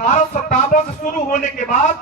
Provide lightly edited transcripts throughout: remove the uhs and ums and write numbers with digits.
1857 से शुरू होने के बाद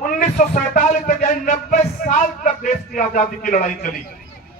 1947 तक यानी 90 साल तक देश की आजादी की लड़ाई चली।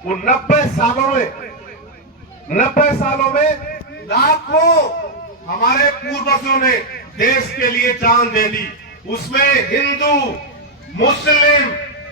उन 90 सालों में लाखों हमारे पूर्वजों ने देश के लिए जान दे दी। उसमें हिंदू, मुस्लिम,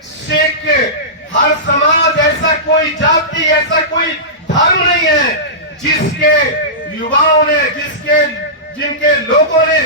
सिख, हर समाज, ऐसा कोई जाति, ऐसा कोई धर्म नहीं है जिसके युवाओं ने, जिनके लोगों ने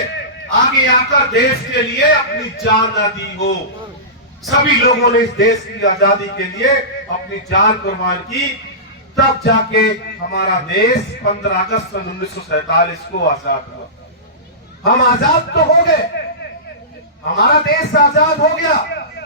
आगे आकर देश के लिए अपनी जान न दी हो। सभी लोगों ने इस देश की आजादी के लिए अपनी जान कुर्बान की, तब जाके हमारा देश 15 अगस्त 1947 को आजाद हुआ। हम आजाद तो हो गए, हमारा देश आजाद हो गया,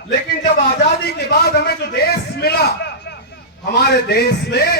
लेकिन जब आजादी के बाद हमें जो देश मिला, हमारे देश में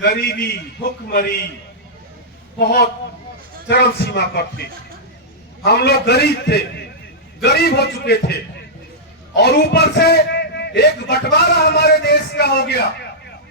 गरीबी, भुखमरी बहुत चरम सीमा पर थी। हम लोग गरीब हो चुके थे, और ऊपर से एक बंटवारा हमारे देश का हो गया।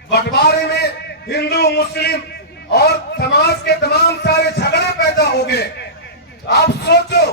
बंटवारे में हिंदू, मुस्लिम और समाज के तमाम सारे झगड़े पैदा हो गए। आप सोचो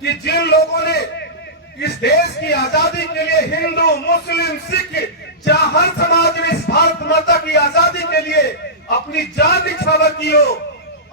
कि जिन लोगों ने इस देश की आजादी के लिए, हिंदू, मुस्लिम, सिख, जहां हर समाज ने इस भारत माता की आजादी के लिए अपनी जान निछावर की हो,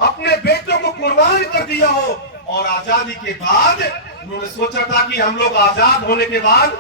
अपने बेटों को कुर्बान कर दिया हो, और आजादी के बाद उन्होंने सोचा था कि हम लोग आजाद होने के बाद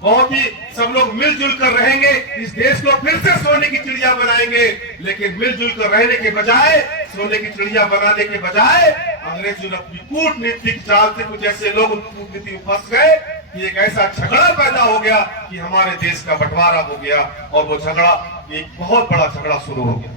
बहुत ही सब लोग मिलजुल कर रहेंगे, इस देश को फिर से सोने की चिड़िया बनाएंगे। लेकिन मिलजुल कर रहने के बजाय, सोने की चिड़िया बनाने के बजाय, अंग्रेजों ने अपनी कूटनीतिक चाल से कुछ ऐसे लोग कूटनीति में फंस गए कि एक ऐसा झगड़ा पैदा हो गया कि हमारे देश का बंटवारा हो गया, और वो झगड़ा एक बहुत बड़ा झगड़ा शुरू हो गया।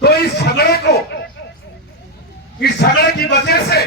तो इस झगड़े की वजह से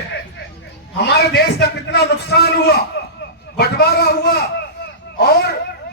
हमारे देश का कितना नुकसान हुआ, बंटवारा हुआ, और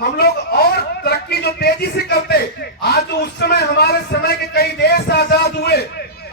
हम लोग और तरक्की जो तेजी से करते, आज जो उस समय हमारे समय के कई देश आजाद हुए,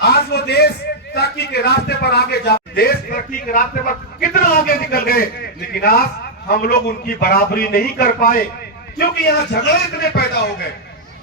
आज वो देश तरक्की के रास्ते पर आगे जा, देश तरक्की के रास्ते पर कितना आगे निकल गए, लेकिन आज हम लोग उनकी बराबरी नहीं कर पाए, क्योंकि यहाँ झगड़े इतने पैदा हो गए।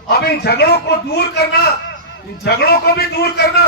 अब इन झगड़ों को भी दूर करना,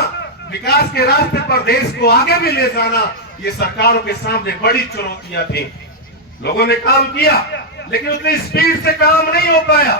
विकास के रास्ते पर देश को आगे भी ले जाना, ये सरकारों के सामने बड़ी चुनौतियां थी। लोगों ने काम किया, लेकिन उतनी स्पीड से काम नहीं हो पाया।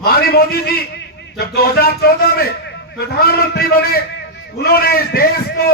माननीय मोदी जी जब 2014 में प्रधानमंत्री बने, उन्होंने इस देश को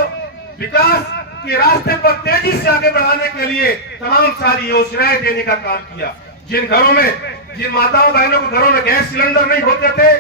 विकास के रास्ते पर तेजी से आगे बढ़ाने के लिए तमाम सारी योजनाएं देने का काम किया। जिन माताओं बहनों को घरों में गैस सिलेंडर नहीं होते थे,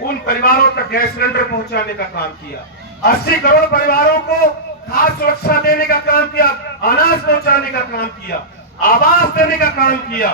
उन परिवारों तक गैस सिलेंडर पहुंचाने का काम किया। 80 करोड़ परिवारों को खाद्य सुरक्षा देने का काम किया, अनाज पहुंचाने का काम किया, आवास देने का काम किया,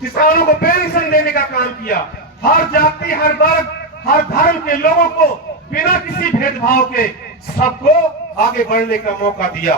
किसानों को पेंशन देने का काम किया। हर जाति, हर वर्ग, हर धर्म के लोगों को बिना किसी भेदभाव के सबको आगे बढ़ने का मौका दिया,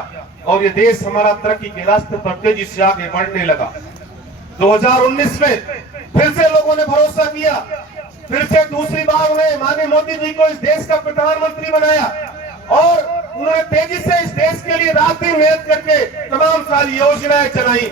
और ये देश हमारा तरक्की के रास्ते पर तेजी से आगे बढ़ने लगा। 2019 में फिर से लोगों ने भरोसा किया, फिर से दूसरी बार उन्हें माननीय मोदी जी को इस देश का प्रधानमंत्री बनाया, और उन्होंने तेजी से इस देश के लिए रात दिन मेहनत करके तमाम सारी योजनाएं चलाई।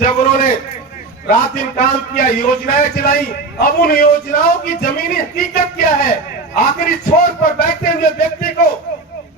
जब उन्होंने रात दिन काम किया, योजनाएं चलाई, अब उन योजनाओं की जमीनी हकीकत क्या है, आखिरी छोर पर बैठे हुए व्यक्ति को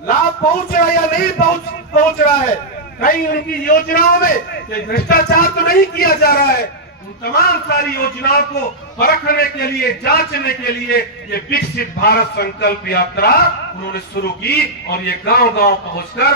लाभ पहुंच रहा है या नहीं पहुंच रहा है, कहीं उनकी योजनाओं में भ्रष्टाचार तो नहीं किया जा रहा है। उन तमाम सारी योजनाओं को परखने के लिए, जांचने के लिए ये विकसित भारत संकल्प यात्रा उन्होंने शुरू की, और ये गांव-गांव पहुंचकर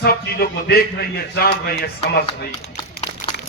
सब चीजों को देख रही है, जान रही है, समझ रही है।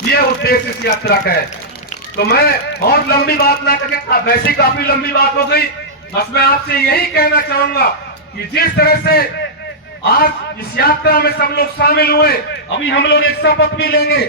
ये उद्देश्य इस यात्रा का है। तो मैं बहुत लंबी बात ना करके, वैसे काफी लंबी बात हो गई, बस मैं आपसे यही कहना चाहूंगा कि जिस तरह से आज इस यात्रा में सब लोग शामिल हुए, अभी हम लोग एक शपथ भी लेंगे,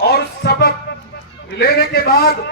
और शपथ लेने के बाद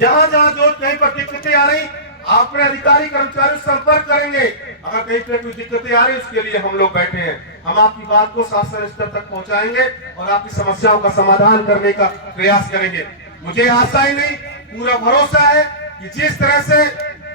जहां जो कहीं पर दिक्कतें आ रही, आप अपने अधिकारी कर्मचारी संपर्क करेंगे। अगर कहीं पर कोई दिक्कतें आ रही, उसके लिए हम लोग बैठे हैं। हम आपकी बात को शासन स्तर तक पहुंचाएंगे और आपकी समस्याओं का समाधान करने का प्रयास करेंगे। मुझे आशा ही नहीं, पूरा भरोसा है कि जिस तरह से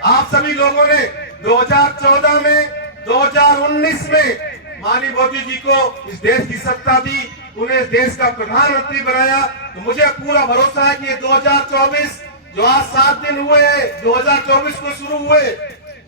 आप सभी लोगों ने 2014 में, 2019 में माननीय मोदी जी को इस देश की सत्ता दी, उन्हें इस देश का प्रधानमंत्री बनाया, तो मुझे पूरा भरोसा है कि ये 2024 जो आज 7 दिन हुए, 2024 को शुरू हुए,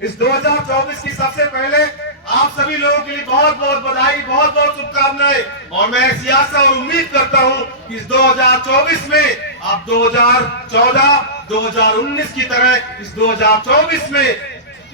इस 2024 की सबसे पहले आप सभी लोगों के लिए बहुत बहुत बधाई, बहुत बहुत शुभकामनाएं। और मैं ऐसी आशा और उम्मीद करता हूं कि इस 2024 में आप 2014, 2019 की तरह इस 2024 में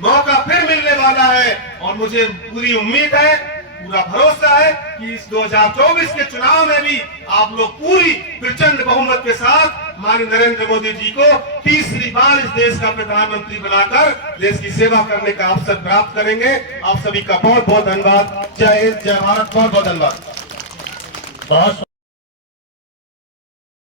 मौका फिर मिलने वाला है। और मुझे पूरी उम्मीद है, पूरा भरोसा है कि इस 2024 के चुनाव में भी आप लोग पूरी प्रचंड बहुमत के साथ माननीय नरेंद्र मोदी जी को तीसरी बार इस देश का प्रधानमंत्री बनाकर देश की सेवा करने का अवसर प्राप्त करेंगे। आप सभी का बहुत बहुत धन्यवाद। जय हिंद, जय भारत, बहुत बहुत धन्यवाद।